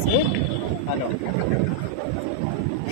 আছি ভালো।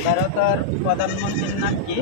ভারতের প্রধানমন্ত্রীর নাম কি?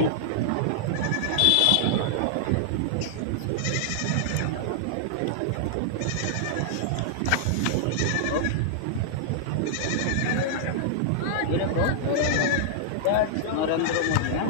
নরেন্দ্র মোদী না?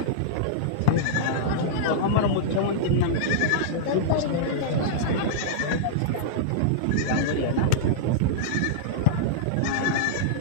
আমার মুখ্যমন্ত্রীর নাম কি? গাঙ্গুলিয়া না?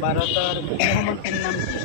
ভারতের গৃহমন্ত্রীর নাম কি?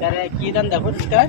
তারা কি দান্দা পুরস্কার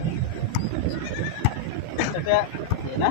না?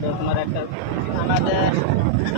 তো তোমার একটা আমাদের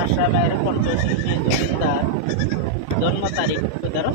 আসামের কণ্ঠশিল্পী জুবিনদার জন্ম তারিখ ধরো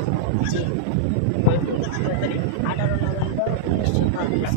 18 নভেম্বর 1925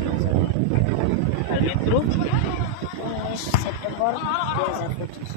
আর মৃত্যু 19 সেপ্টেম্বর 2025।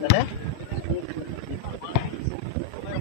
তাহলে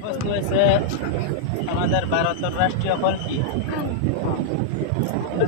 প্রশ্ন হয়েছে আমাদের ভারতের রাষ্ট্রীয় ফল কি?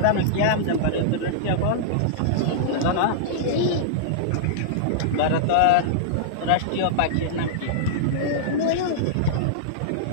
জানো কি ভারতের রাষ্ট্রীয় ফল জানো? ভারতের রাষ্ট্রীয় পাখির নাম কি?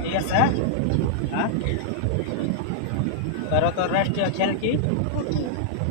ঠিক আছে। হ্যাঁ, ভারতের রাষ্ট্রীয় খেল কি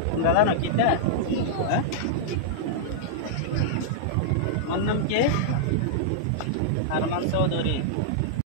তোমরা জানো কি? হ্যাঁ, ওর নাম কি? আরমান চৌধুরী।